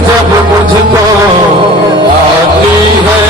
जब मुझको आती है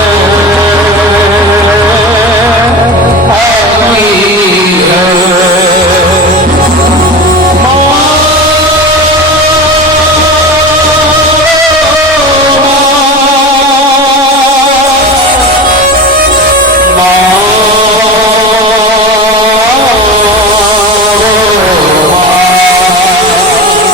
आती है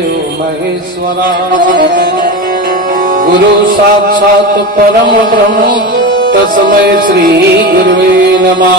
गुरुदेव महेश्वरा गुरु साक्षात परम ब्रह्म तस्मै श्री गुरुवे नमः।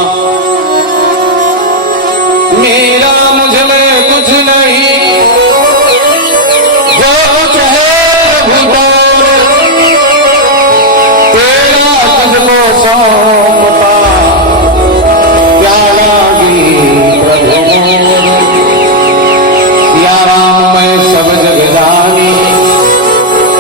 मेरा मुझ में कुछ नहीं जो कुछ है भगवान तेरा तुझको सौंपता प्यारा गीत प्रभु सिया राम मैं सब जग जानी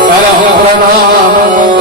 करहु प्रणाम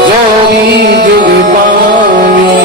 जोगी जुग पानी।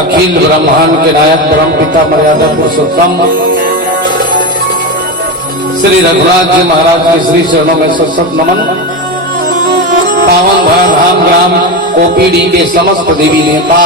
अखिल ब्रह्मांड के नायक परम पिता मर्यादा पुरुषोत्तम श्री रघुनाथ जी महाराज के श्री चरणों में सत नमन। पावन धाम ग्राम ओपीडी के समस्त देवी देवता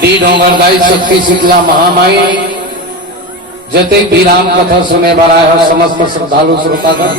डी डोंगरदाई शक्ति शीतला महामाई जते भी राम कथा सुने वाला है समस्त श्रद्धालु श्रोतागण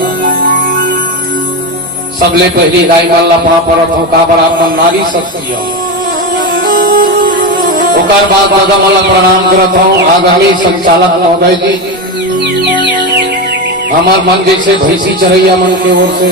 सबले पहली दाई मल अपना परत हो का बराबर नारी शक्ति ओकर बाद बदमल प्रणाम करत हूँ आगामी संचालक महोदय जी हमार मन जैसे भैंसी चरैया मन के ओर से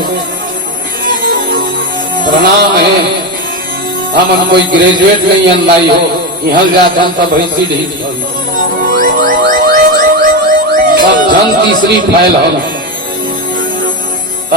प्रणाम है। हमन कोई ग्रेजुएट नहीं अंदाई हो यहाँ जाता तो भैंसी नहीं सब जन तीसरी फैल हो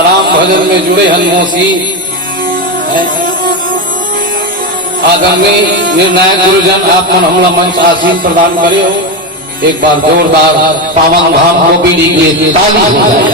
राम भजन में जुड़े हनुमोसी आगामी निर्णायक गुरुजन आप मन हमला मंच आसीन प्रदान करे हो। एक बार जोरदार पावन धाम ओपीडी के ताली हो जाए।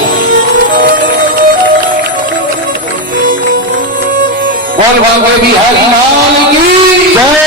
बोल बाबा बिहारी लाल की जय।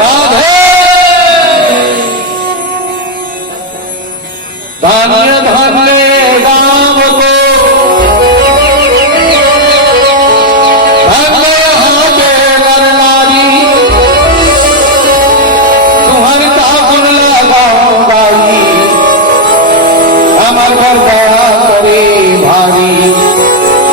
राधे धन्य धन्य राम को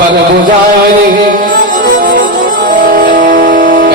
बरोबर बुझाए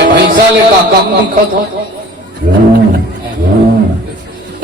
भैंसा लेका कम दिखत हो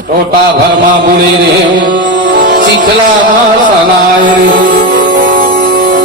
टोटा भरमा बुड़े रे चिखला सनाए रे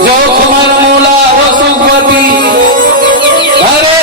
जो कुमार मूला रसुपति घरे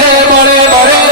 है बड़े बड़े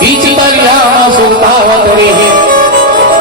बीच दरिया सुल्तावत रे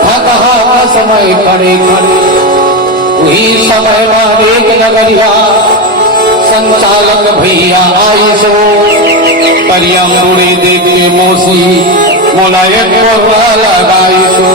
थका समय खड़े खड़े वही समय एक नगरिया संचालक भैया आई सो करिया मुड़े देख के मोसी मोलायक लगाई सो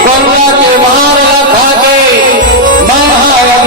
कोरोना के मार रखा के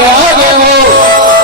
आगे वो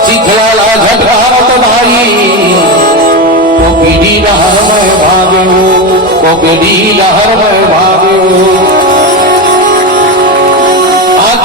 चिखला झटकारत भाई को पीढ़ी लहर में भागे को पीढ़ी लहर में भागे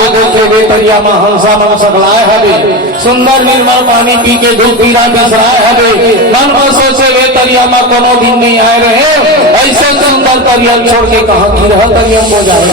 देखे बेतरिया में हंसा मन सकलाए हवे सुंदर निर्मल पानी पी के धूप पीरा बिसराए हवे मन में सोचे बेतरिया में कोनो दिन नहीं आए रहे ऐसे सुंदर तरिया छोड़ के कहा की रह तरिया हो जाए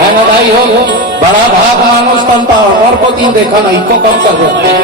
है ना भाई हो बड़ा भाग मानुष तंता और को दिन देखा ना इको कम कर दे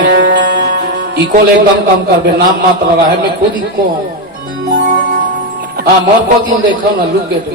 इको एकदम कम कर दे नाम मात्र रहा है मैं खुद इको हाँ मोर को दिन देखा ना लुक गेट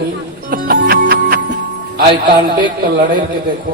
आई कांटेक्ट लड़े के देखो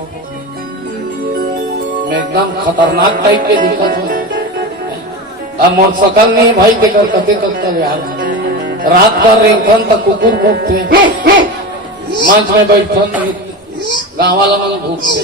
मैं एकदम खतरनाक टाइप के दिखत हूँ अब मोर सकल नहीं भाई देखकर कते करता यार रात भर रेंगन तक कुकुर भूखते मंच में बैठो गाँव वाला मन भूखते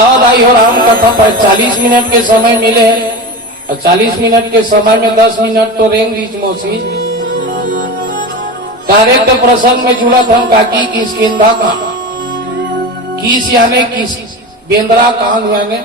आवाज आई हो राम कथा पर 40 मिनट के समय मिले और 40 मिनट के समय में 10 मिनट तो रेंग रीच मौसी डायरेक्ट प्रसंग में जुड़ा था काकी किसकिंदा का किस यानी किस बेंद्रा कान यानी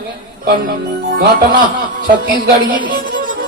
घटना छत्तीसगढ़ ही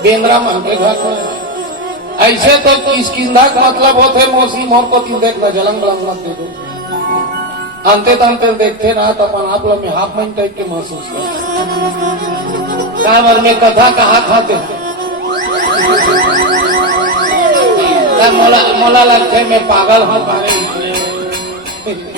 बेंद्रा मन के घटना ऐसे तो किसकिंदा का मतलब होते मौसी मोर को तीन देखना जलंग बलंग मत देखो अंते तंते देखते रहा तो अपन आप लोग में हाफ माइंड टाइप के महसूस कर में कथा कहा खाते मोला लगता है मैं पागल हूँ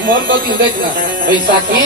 मोर को क्यों देखना बैसाखी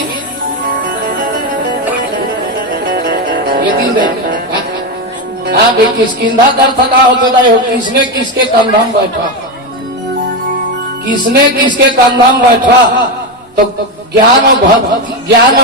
ये दिन देख हाँ भाई किसकिंधा कर थका होते था किसने किसके कंधा में बैठा, किसने किसके कंधा में बैठा, तो ज्ञान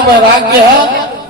वैराग्य है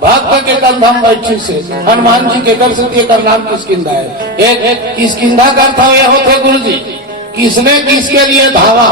भक्त के कंधा में बैठी से हनुमान जी के कर सकती है, नाम किसकिंधा है। एक किसकिंधा कर था ये होते गुरु जी, किसने किसके लिए धावा,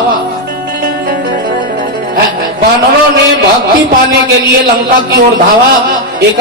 वानरों ने भक्ति पाने के लिए लंका की ओर धावा, एक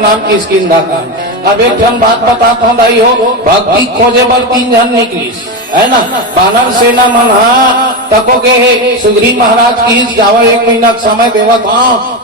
नाम किसकिंधा का। अब एक जन बात बताता हूँ भाई हो, भक्ति खोजे पर 3 जन निकली है ना, वानर सेना मन हाँ तको के है सुग्रीव महाराज की जावा 1 महीना समय देवा था,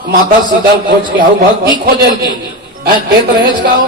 माता सीता खोज के आओ भक्ति खोजल की खेत रहेस का हो,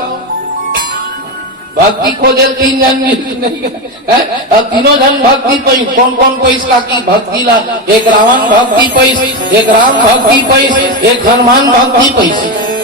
भक्ति खोजल 3 जन और तीनों जन भक्ति पैस, कौन कौन पैस का की भक्ति ला, एक रावण भक्ति पैस, एक राम भक्ति पैस, एक हनुमान भक्ति पैस,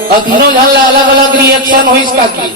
और तीनों जन ला अलग अलग रिएक्शन हो इसका की।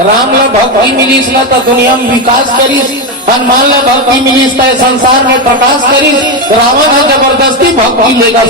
राम ला भक्ति मिलीस ना तो दुनिया में विकास करीस, हनुमान ला भक्ति मिलीस तो संसार में प्रकाश करीस, रावण है जबरदस्ती भक्ति लेगा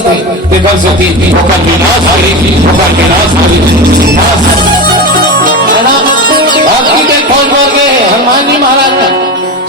भक्ति के खोज के हनुमान जी महाराज ने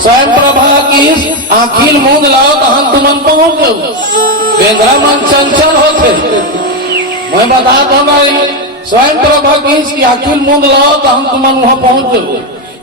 स्वयं प्रभा की आखिर मूंद लाओ तो हम तुमन पहुंच जाओ, बेंद्रा मन चंचल होते मैं बता दो भाई, स्वयं प्रभा की आखिर मूंद लाओ तो हम तुमन वहां पहुंच जाओ,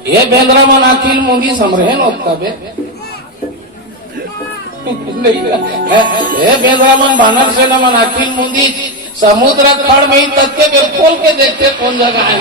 ये बेंद्रा मन आखिर मूंदी समरे नोकता बेंद्रा मन बानर से न मन आखिर मूंदी समुद्र खड़ में ही तक के खोल के देखते कौन जगह है,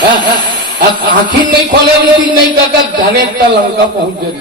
आखिर नहीं खोले नहीं करता डायरेक्ट लंका पहुंच गई।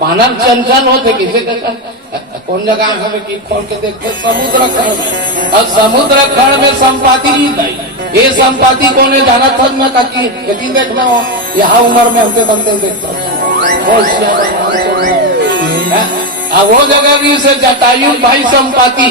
बानर चंचल होते किसे कौन जगह है कि खोल के देखते समुद्र खड़ में, और समुद्र खड़ में संपाति ये संपाति कोने जाना था ना कि यदि देखना हो यहाँ उम्र में हमसे बनते देखता वो जगह भी से जटायु भाई संपाति,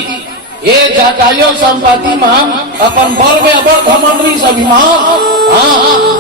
ये जटायु संपाति में हम अपन बल में अबर घमंडी अभिमान, हाँ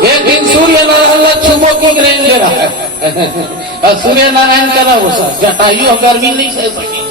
एक दिन सूर्य नारायण छुबो की ग्रेन ले रहा है सूर्य नारायण करा वो सर जटायु गर्मी नहीं सह सकी,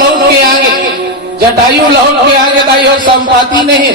लौट के आगे जटायु लौट के आगे दाइयो संपाति नहीं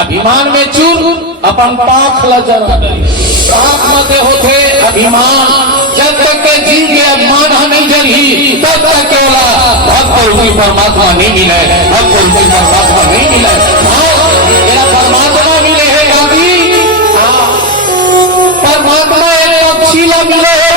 अभिमान में चूर अपन पाख लजर पाख मते होते अभिमान, जब तक के जीव के अभिमान नहीं जरी तब तक केवला भक्त परमात्मा नहीं मिले, भक्त परमात्मा नहीं मिले, मेरा परमात्मा मिले है गांधी, परमात्मा एक पक्षी ला मिले है,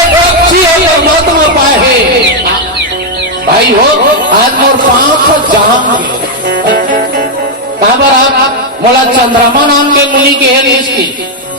एक पक्षी परमात्मा पाए है भाई हो। आज मोर पांख जहां काबर आप मोला चंद्रमा नाम के मुनि के है इसकी,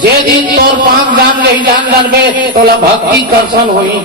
जे दिन तोर पांख जान नहीं जान जानबे तोला भक्ति दर्शन होई,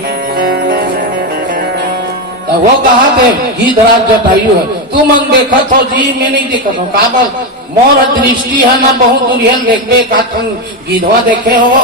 तो वो कहा थे गीत राज जटायु है, तू मन देखा तो जी मैं नहीं देखा तो काबर मोर दृष्टि है ना बहुत दुरियन देखबे का तुम गीधवा देखे हो,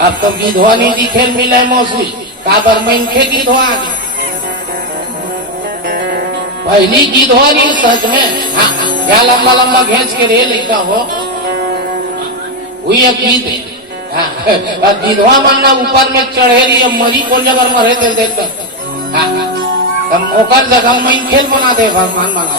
अब तो गीधवा नहीं दिखे मिले मौसी काबर में खे गीधवा पहली गीधवा नहीं सच में क्या लंबा लंबा घेंच के रे लिखा हो हुई गीत गीधवा मनना ऊपर में चढ़े रही मरी को जगह मरे दिल देखकर ओकर जगह में खेल बना दे भगवान बना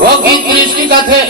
वो गीत दृष्टि का थे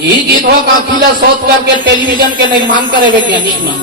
ये गीधवा का खिला सोच करके टेलीविजन के निर्माण करे वैज्ञानिक में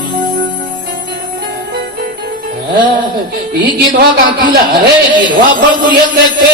ये गिधवा का किला, अरे गिधवा पर दुनियन देखते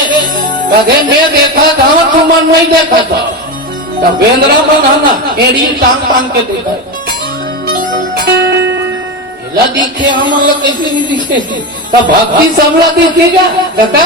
कदे मैं देखा था तुम मन नहीं देखा था, तब बेंद्रा मन है ना एड़ी टांग पान के देखा ला दिखे हम लोग कैसे नहीं दिखे, तब भक्ति सबला दिखेगा कहता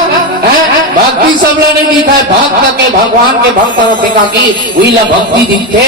है भक्ति सबला नहीं दिखा है, भक्त के भगवान के भक्त देखा कि वही ला भक्ति दिखते।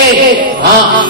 हाँ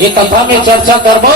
ये कथा में चर्चा करबो,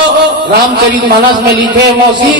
रामचरितमानस में लिखे मौसी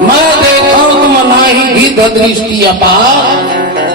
मैं देखा तुम नाही गिद्ध दृष्टि अपार,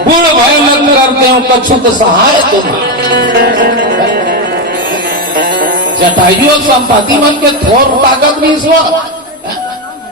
गुण भय लग करते हो कछुत सहाय तुम, जटायु संपाति मन के थोर ताकत नहीं सुआ,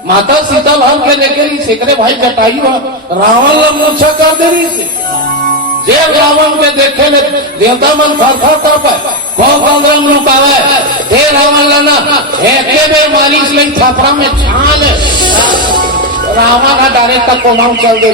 माता सीता लाल के देखे रही सेकरे भाई जटायु रावण ला मूर्छा कर दे रही से, जे रावण के देखे ले देवता मन थर थर कांपे कौन लुकावे, हे रावण ला ना एके बेर मारिस ले छापरा में छाल रावण है डायरेक्ट तक कोमाऊ चल दे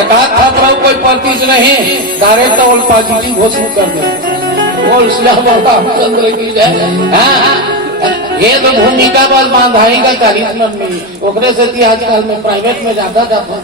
एक हाथ हाथ रहो कोई प्रतीज नहीं डायरेक्ट ऑल पॉजिटिव घोषित कर दे बोल श्याम रामचंद्र की जय। ये तो भूमिका बल बांधाई का 40 मिनट में ओकरे से थी आजकल में प्राइवेट में ज्यादा जाता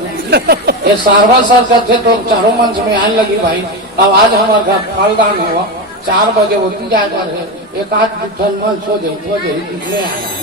ये सारवा सर करते तो चारों मंच में आने लगी भाई। अब आज हमारे घर फलदान हुआ 4 बजे होती जाकर है एक आध मंच हो जाए कितने आया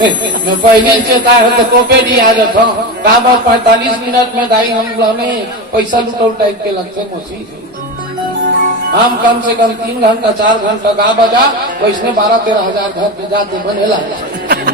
मैं पहले चेता है तो टोपे नहीं आ जाता काम 45 मिनट में दाई हम लोग पैसा लुटो टाइप के लगते मौसी हम कम से कम 3 घंटा 4 घंटा गा बजा वैसने 12-13 हजार घर पे जाते बनेला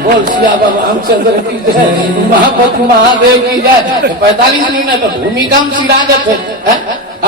बोल सिया बाबा रामचंद्र की जय महापत महादेव की जय। 45 मिनट तो भूमिका में सिरा जाते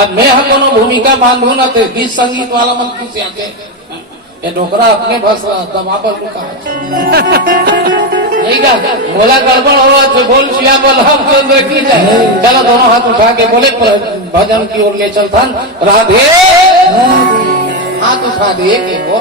अब मैं हम दोनों भूमिका बांधू न थे गीत संगीत वाला मन किसे आते ये डोकरा अपने बस दबाबर को कहा बोला गड़बड़ हुआ तो बोल सिया बोल रामचंद्र की जय। चलो दोनों हाथ उठा के बोले भजन की ओर ले चलता राधे हाथ उठा दे के वो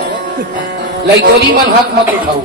लइकोरी मन हाथ मत उठाओ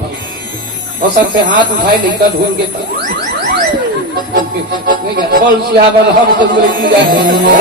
हो सकते हाथ उठाए लेकर ढूंढ के बोल सिया बोल रामचंद्र की जय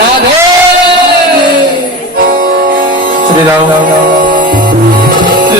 राधे श्री राम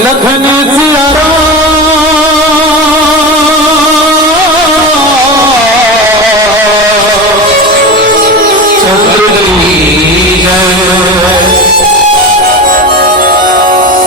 लखन सिया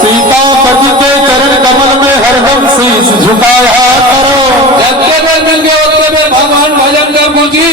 सीता पति के चरण कमल में हरदम शीश झुकाया करो जब भगवान भजन कर पूछी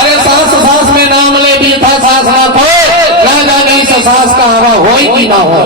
अरे सास सास में नाम ले भी था सास ना खोए ना जाने इस सास का हवा हो कि ना हो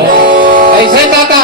ऐसे काका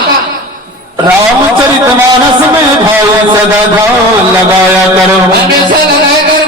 रामचरितमानस में भाई सदा ध्यान लगाया करो हमेशा लगाया कर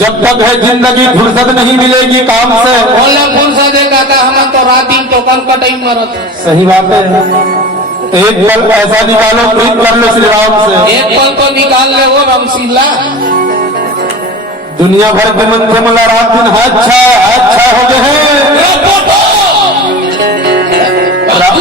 जब तक है जिंदगी फुर्सत नहीं मिलेगी काम से बोला फुर्सत देगा था हम तो रात दिन तो कल कटई मरत सही बात है एक पल ऐसा निकालो प्रीत कर लो श्री राम से एक पल तो निकाल ले वो रमशीला दुनिया भर के मन से मला रात दिन अच्छा हो गए हैं रात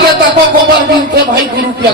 के तको को पर मिलते भाई गुरु क्या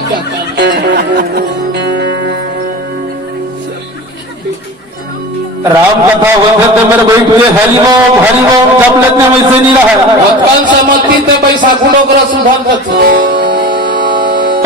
राम कथा होते थे मेरे बैठ के हरिओम जब लेते वैसे नहीं रहा कल समझती थे पैसा गुड़ो कर सुधार सकते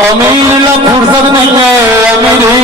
अमीर ला फुर्सत नहीं है अमीरी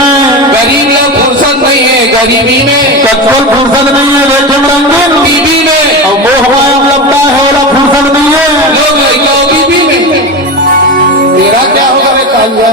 में गरीब ला फुर्सत नहीं है गरीबी में कच्चल फुर्सत नहीं है रेखम रंगीन बीबी में और वो हमारा लगता है वाला फुर्सत नहीं है लोग लड़का बीबी में तेरा क्या होगा रे कालिया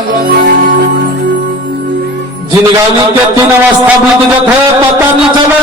जिंदगानी के 3 अवस्था बीत जाते पता नहीं चले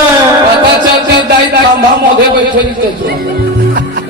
पता चलते दाई खंभा मोधे बैठे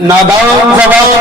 नादान जवान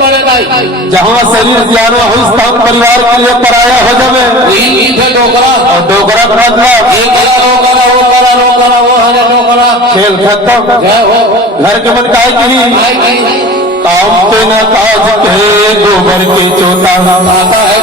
बड़े दाई जहाँ शरीर ज्ञान हो स्थान परिवार के लिए पराया हो जावे डोकरा और डोकरा का मतलब खेल खत्म घर के मन का काम पे न काज के गोबर के चोता है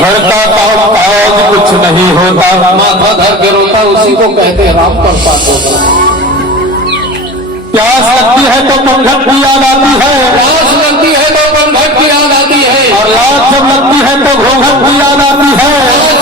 घर का काम काज कुछ नहीं होता माथा धर के रोता उसी को कहते राम प्रसाद होता प्यास लगती है तो पंखट की याद आती है प्यास लगती है तो पंखट की याद आती है और लात जब लगती है तो घूंघट की याद आती है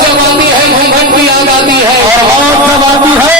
जब आती है घूंघट की याद आती है और लात जब आती है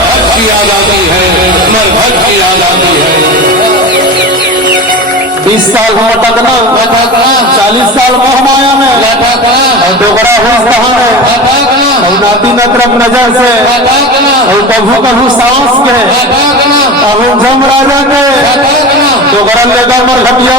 घट की याद आती है घट की याद आती है 20 साल हम अटकना 40 साल मोह माया में और डोगरा हुआ और नाती नत्रप नजर से और कभू सांस के अब जम राजा के डोगरा लेकर मरघटिया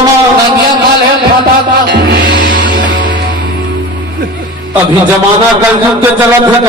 अभी जमाना कलयुग के चलत है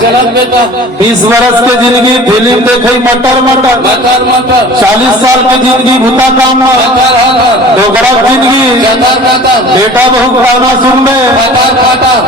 चलत बेटा 20 वर्ष के जिंदगी फिल्म देखे मटर 40 साल की जिंदगी भूता काम डोगरा जिंदगी बेटा बहु गाना सुन में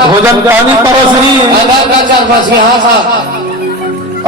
भोजन पानी परोसनी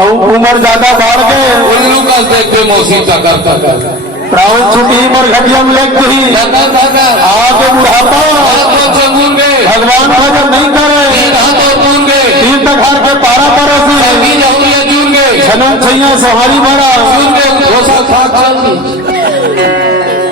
और उम्र ज्यादा बढ़ गए उल्लू का देखते मौसी तक प्राण छुट्टी मरघटिया में लग गई आगे बुढ़ापा भगवान भजन नहीं करे तीर्थ घर के पारा परोसी जनम छैया सहारी भरा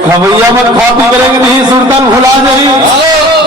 खबैया में खा पी करेंगे नहीं सुल्तान भुला नहीं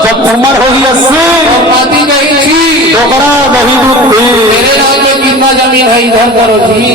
जब उम्र होगी 80 और नाती कही थी टोकरा नहीं दूध मेरे नाम में कितना जमीन है इधर करो जी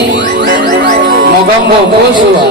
मोगम्बो खुश हुआ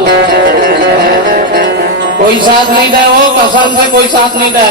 कोई साथ नहीं दे वो कसम से कोई साथ नहीं दे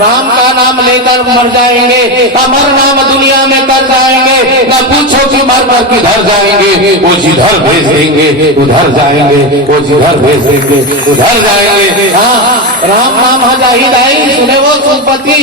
राम का नाम लेकर मर जाएंगे अमर नाम दुनिया में कर जाएंगे न पूछो कि मर कर किधर जाएंगे वो जिधर भेज देंगे उधर जाएंगे वो जिधर भेज देंगे उधर जाएंगे हाँ राम नाम हजाहिद आई सुने वो सुपति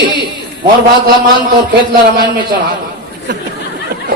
और बात लमान तो खेत रामायण में चढ़ा दो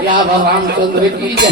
या रामचंद्र की जय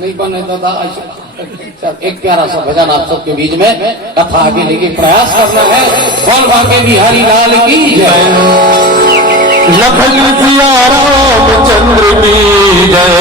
नहीं बने दादा एक प्यारा सा भजन आप सबके बीच में कथा आगे लेके प्रयास करना है बोल बाके बिहारी लाल की जय लखन सिया रामचंद्र की जय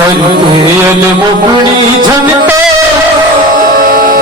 कोयल मुखड़ी झनता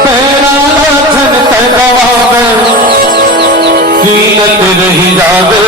पैरा झनता गवावे कीनत रही जावे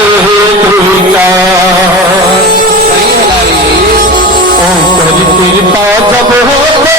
कृपा जब होते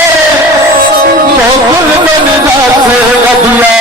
गोकुल बन जाते अभिया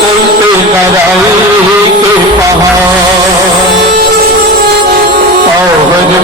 कोई कराई के पहाड़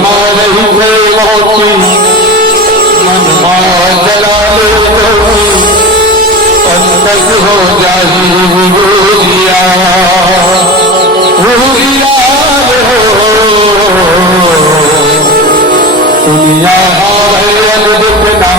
मारही थे मोती मन जला ले पंकज हो जाही भूलिया भूलिया दुनिया दिखना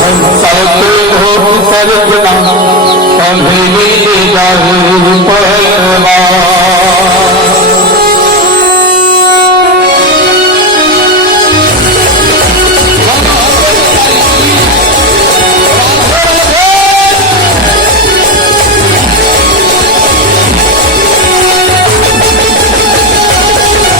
हम सबके हो सरगना कभी जाही पहलवा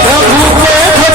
प्रभु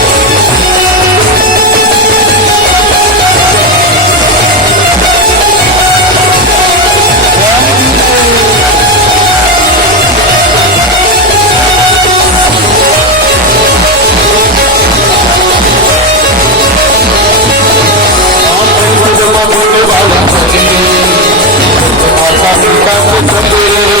माता पिता के सवेरे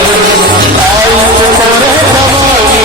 आई तोरे जवानी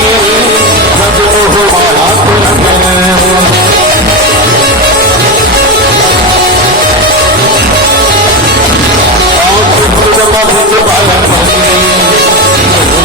सजनो हो माया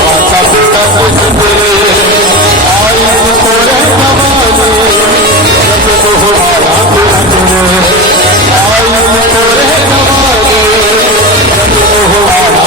माता पिता के सवेरे आई तोरे जवानी सजनो हो माया आई तोरे जवानी सजनो हो माया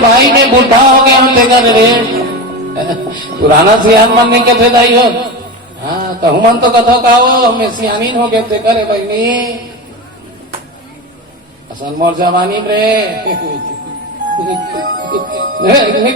भाई ने बुढ़ा हो गया हम देखा रे पुराना सियान मन नहीं कहते दाई हो। हाँ तो हुमन तो कथो का हो हमें सियानीन हो गए देखा रे बहनी असल मोर जवानी रे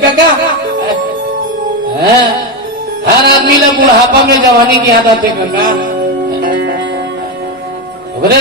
काका हर आदमी ने बुढ़ापा में जवानी की आदत है काका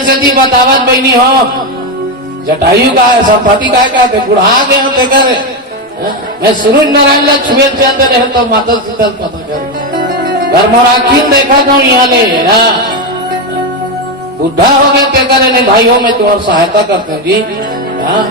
से जी बतावत बहनी हो जटायु का है संपत्ति का कहते बुढ़ा गए होते करे मैं सूरज नारायण ला छुए चाहते रहे तो माता शीतल पता कर घर मोराखीन देखा था यहाँ ले बुढ़ा हो गए ते करे नहीं भाइयों में तुम्हारी सहायता करते जी हाँ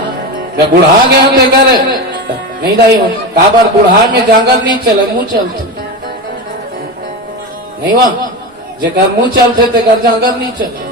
मैं बुढ़ा गए होते करे नहीं दाई हो काबर बुढ़ा में जांगर नहीं चले मुंह चलते नहीं वहाँ जेकर मुंह चलते तेकर जांगर नहीं चले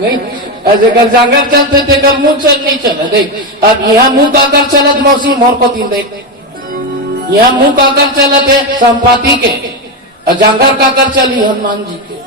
नहीं जेकर जांगर चलते तेकर मुंह चल नहीं चले देख अब यहाँ मुंह काकर चलत मौसी मोर को तीन देख यहाँ मुंह काकर चलत है संपत्ति के और जांगर काकर चली हनुमान जी के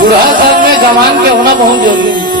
बुढ़ा सर में जवान के होना बहुत जरूरी है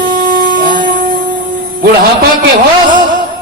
बुढ़ापा के होश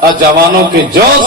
और जवानों के जोश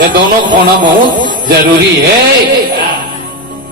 ये दोनों होना बहुत जरूरी है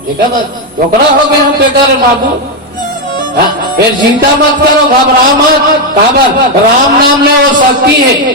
देखा था टोकरा हो गए हम बेकार बाबू फिर चिंता मत करो घबरा मत काबर राम नाम ले वो शक्ति है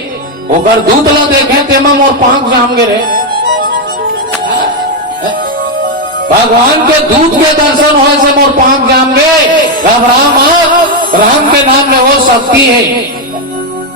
ओकर दूत ला देखे तेमा मोर पांख जाम गिरे भगवान के दूत के दर्शन हो से मोर पांख जाम गए घबरा मत राम के नाम में वो शक्ति है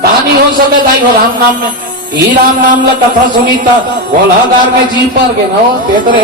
कहानी हो सके दाई हो राम नाम में ही राम नाम ला कथा सुनी था गोलागार में जी पर गए ना तेतरे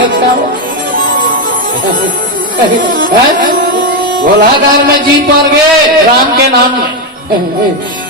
गोलागार में जी पर गए राम के नाम में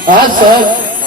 हाँ सर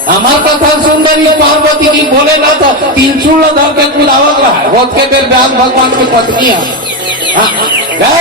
हमार कथा सुंदरी पार्वती की बोले ना था तीन चूल धर के कुदावत रहा है होत के बेर व्यास भगवान की पत्नी है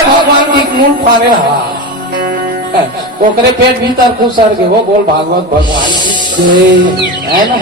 भगवान की मूल फारे रहा ओकरे पेट भीतर घुसर के वो बोल भागवत भगवान है ना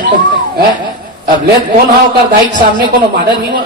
अब ले कौन है होकर दाई के सामने कोनो माडर नहीं हुआ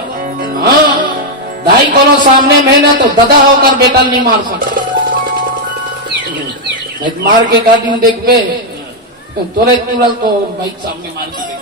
हाँ दाई कोनो सामने में ना तो ददा होकर बेटा नहीं मार सकता मार के का दिन देख पे तोरे तुरंत तो बाइक सामने मार के देख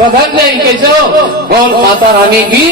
बदल नहीं कैसे बोल माता रानी की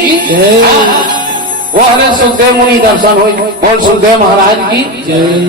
वो हरे सुखदेव मुनि दर्शन हो बोल सुखदेव महाराज की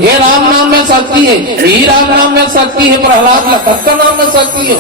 ये राम नाम में शक्ति है ही राम नाम में शक्ति है प्रहलाद का नाम में शक्ति है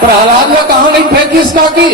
प्रहलाद में कहा नहीं फेंक किसका की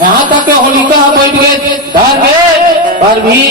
यहाँ तक होलिका बैठ गए घर में पर भी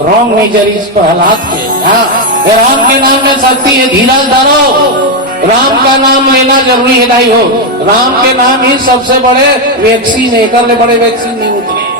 रोंग नहीं जरी इस प्रहलाद के राम के नाम में शक्ति है धीरज धरो राम का नाम लेना जरूरी है नहीं हो राम के नाम ही सबसे बड़े वैक्सीन है करने बड़े वैक्सीन नहीं उतरे